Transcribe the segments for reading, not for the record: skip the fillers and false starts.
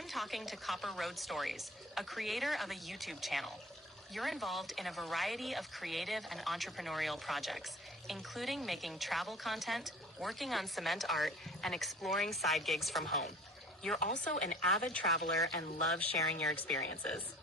I'm talking to Copper Road Stories, a creator of a YouTube channel. You're involved in a variety of creative and entrepreneurial projects, including making travel content, working on cement art, and exploring side gigs from home. You're also an avid traveler and love sharing your experiences.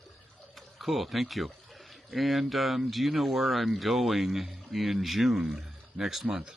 Cool, thank you. And do you know where I'm going in June next month?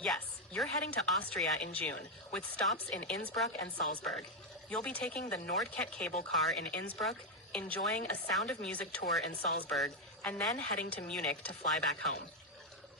Yes, you're heading to Austria in June, with stops in Innsbruck and Salzburg. You'll be taking the Nordket cable car in Innsbruck, enjoying a Sound of Music tour in Salzburg, and then heading to Munich to fly back home.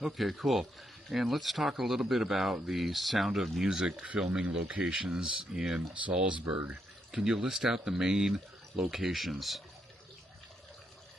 Okay, cool. And let's talk a little bit about the Sound of Music filming locations in Salzburg. Can you list out the main locations?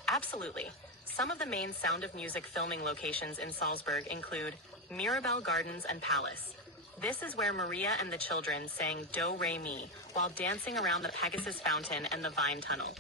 Absolutely. Some of the main Sound of Music filming locations in Salzburg include Mirabell Gardens and Palace. This is where Maria and the children sang Do Re Mi while dancing around the Pegasus Fountain and the Vine Tunnel.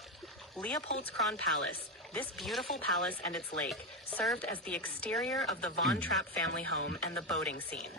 Leopoldskron Palace. This beautiful palace and its lake served as the exterior of the Von Trapp family home and the boating scene.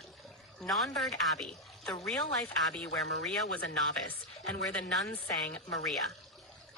Nonnberg Abbey, the real-life abbey where Maria was a novice and where the nuns sang Maria.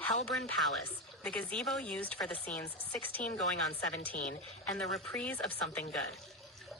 Hellbrunn Palace, the gazebo used for the scenes 16 going on 17 and the reprise of Something Good.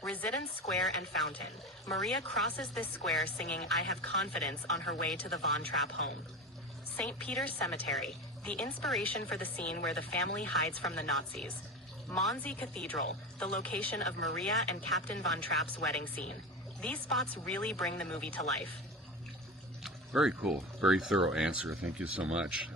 Residence Square and Fountain. Maria crosses this square singing I Have Confidence on her way to the Von Trapp home. St. Peter's Cemetery, the inspiration for the scene where the family hides from the Nazis. Mondsee Cathedral, the location of Maria and Captain Von Trapp's wedding scene. These spots really bring the movie to life. Very cool. Very thorough answer. Thank you so much.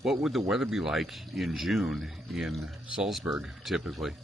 What would the weather be like in June in Salzburg, typically?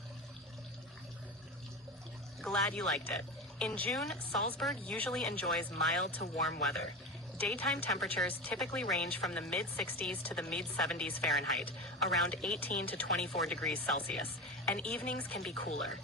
Glad you liked it. In June, Salzburg usually enjoys mild to warm weather. Daytime temperatures typically range from the mid-60s to the mid-70s Fahrenheit, around 18 to 24 degrees Celsius, and evenings can be cooler.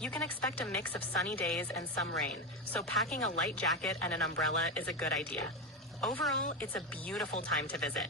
You can expect a mix of sunny days and some rain, so packing a light jacket and an umbrella is a good idea. Overall, it's a beautiful time to visit.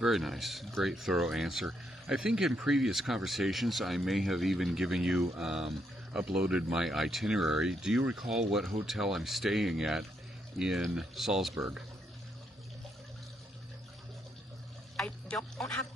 Very nice. Great thorough answer. I think in previous conversations I may have even given you uploaded my itinerary. Do you recall what hotel I'm staying at in Salzburg? I don't have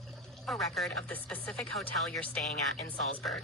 a record of the specific hotel you're staying at in Salzburg.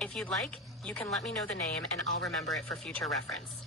If you'd like, you can let me know the name and I'll remember it for future reference.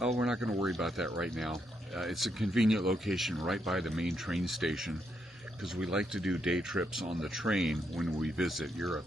Oh, we're not going to worry about that right now. It's a convenient location right by the main train station because we like to do day trips on the train when we visit Europe.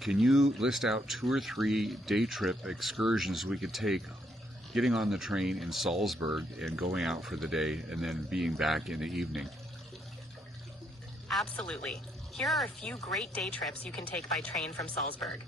Can you list out 2 or 3 day trip excursions we could take getting on the train in Salzburg and going out for the day and then being back in the evening? Absolutely. Here are a few great day trips you can take by train from Salzburg.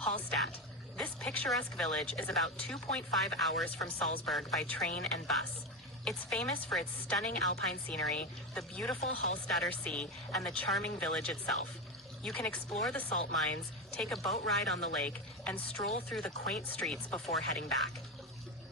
Hallstatt. This picturesque village is about 2.5 hours from Salzburg by train and bus. It's famous for its stunning alpine scenery, the beautiful Hallstatter Sea, and the charming village itself. You can explore the salt mines, take a boat ride on the lake, and stroll through the quaint streets before heading back.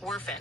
Werfen.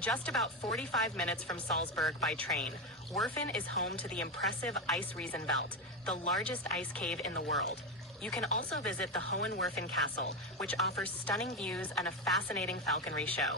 Just about 45 minutes from Salzburg by train, Werfen is home to the impressive Ice Riesenwelt, the largest ice cave in the world. You can also visit the Hohenwerfen Castle, which offers stunning views and a fascinating falconry show.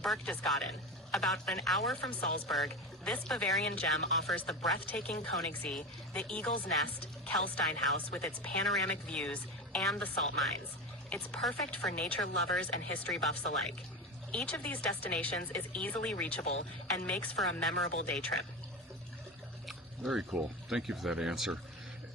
Berchtesgaden. About an hour from Salzburg, this Bavarian gem offers the breathtaking Königssee, the Eagle's Nest, Kelstein House with its panoramic views, and the salt mines. It's perfect for nature lovers and history buffs alike. Each of these destinations is easily reachable and makes for a memorable day trip. Very cool. Thank you for that answer.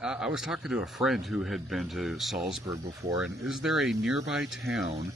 I was talking to a friend who had been to Salzburg before, and is there a nearby town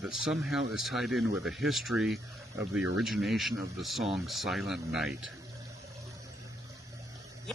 that somehow is tied in with a history of the origination of the song Silent Night?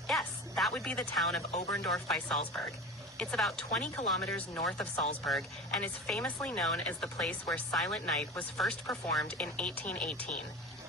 Yes, that would be the town of Oberndorf by Salzburg. It's about 20 kilometers north of Salzburg and is famously known as the place where Silent Night was first performed in 1818.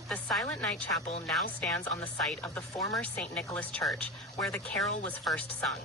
The Silent Night Chapel now stands on the site of the former St. Nicholas Church, where the carol was first sung.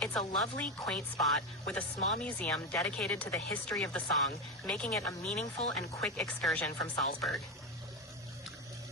It's a lovely, quaint spot with a small museum dedicated to the history of the song, making it a meaningful and quick excursion from Salzburg.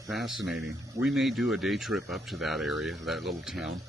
Fascinating. We may do a day trip up to that area, that little town.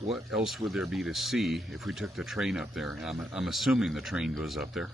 What else would there be to see if we took the train up there? I'm assuming the train goes up there.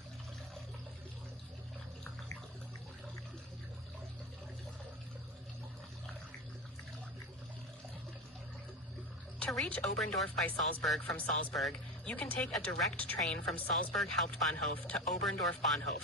To reach Oberndorf by Salzburg from Salzburg, you can take a direct train from Salzburg Hauptbahnhof to Oberndorf Bahnhof.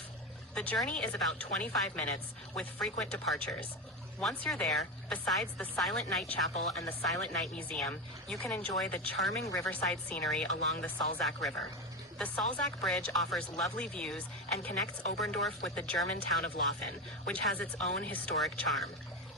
The journey is about 25 minutes, with frequent departures. Once you're there, besides the Silent Night Chapel and the Silent Night Museum, you can enjoy the charming riverside scenery along the Salzach River. The Salzach Bridge offers lovely views and connects Oberndorf with the German town of Laufen, which has its own historic charm.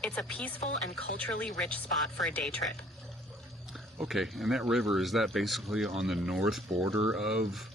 It's a peaceful and culturally rich spot for a day trip. Okay, and that river, is that basically on the north border of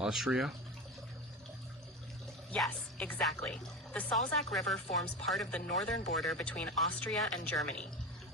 Austria? Yes, exactly. The Salzach River forms part of the northern border between Austria and Germany.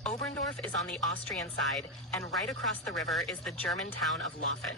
Oberndorf is on the Austrian side, and right across the river is the German town of Laufen.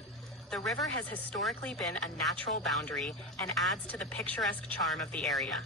The river has historically been a natural boundary and adds to the picturesque charm of the area.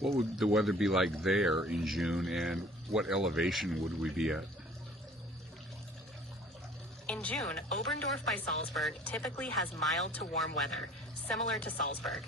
What would the weather be like there in June, and what elevation would we be at? In June, Oberndorf by Salzburg typically has mild to warm weather, similar to Salzburg.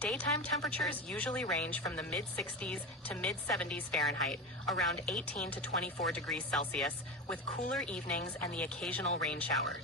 Daytime temperatures usually range from the mid-60s to mid-70s Fahrenheit, around 18 to 24 degrees Celsius, with cooler evenings and the occasional rain shower.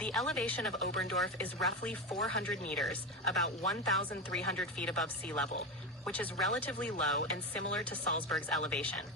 The elevation of Oberndorf is roughly 400 meters, about 1,300 feet above sea level, which is relatively low and similar to Salzburg's elevation.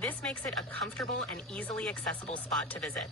This makes it a comfortable and easily accessible spot to visit.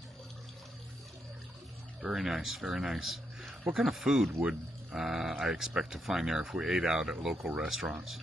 Very nice, very nice. What kind of food would I expect to find there if we ate out at local restaurants?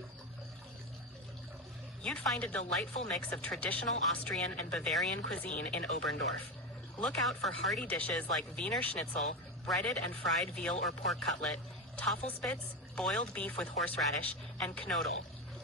You'd find a delightful mix of traditional Austrian and Bavarian cuisine in Oberndorf. Look out for hearty dishes like Wiener Schnitzel, breaded and fried veal or pork cutlet, Tafelspitz, boiled beef with horseradish, and Knödel.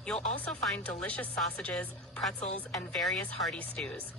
You'll also find delicious sausages, pretzels, and various hearty stews.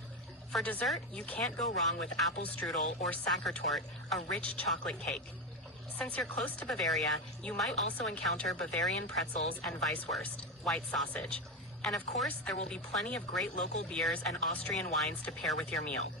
For dessert, you can't go wrong with apple strudel or Sackertorte, a rich chocolate cake. Since you're close to Bavaria, you might also encounter Bavarian pretzels and Weisswurst, white sausage. And of course, there will be plenty of great local beers and Austrian wines to pair with your meal.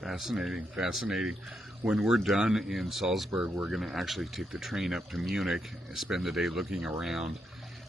Fascinating, fascinating. When we're done in Salzburg, we're going to actually take the train up to Munich, spend the day looking around,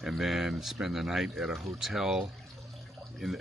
and then spend the night at a hotel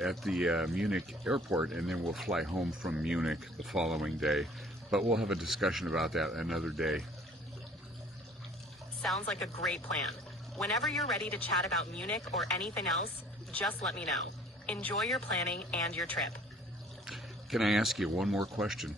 at the Munich airport, and then we'll fly home from Munich the following day. But we'll have a discussion about that another day. Sounds like a great plan. Whenever you're ready to chat about Munich or anything else, just let me know. Enjoy your planning and your trip. Can I ask you one more question?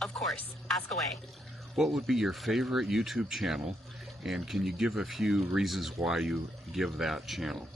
Of course, ask away. What would be your favorite YouTube channel, and can you give a few reasons why you give that channel?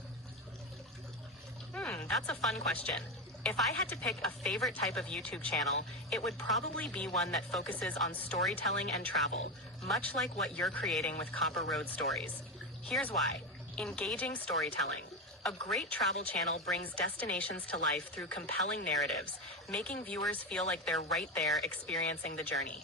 That's a fun question. If I had to pick a favorite type of YouTube channel, it would probably be one that focuses on storytelling and travel, much like what you're creating with Copper Road Stories. Here's why. Engaging storytelling. A great travel channel brings destinations to life through compelling narratives, making viewers feel like they're right there experiencing the journey.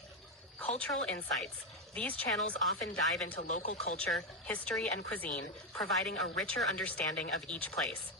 Cultural insights. These channels often dive into local culture, history, and cuisine, providing a richer understanding of each place.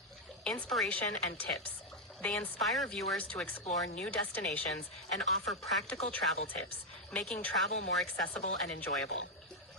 Inspiration and tips. They inspire viewers to explore new destinations and offer practical travel tips, making travel more accessible and enjoyable.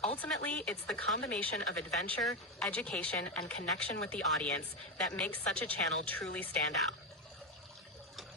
Ultimately, it's the combination of adventure, education, and connection with the audience that makes such a channel truly stand out.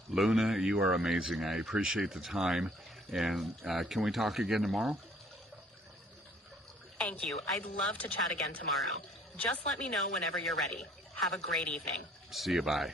Luna, you are amazing. I appreciate the time. And can we talk again tomorrow? Thank you. I'd love to chat again tomorrow. Just let me know whenever you're ready. Have a great evening. See you, bye.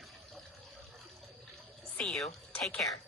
See you. Take care.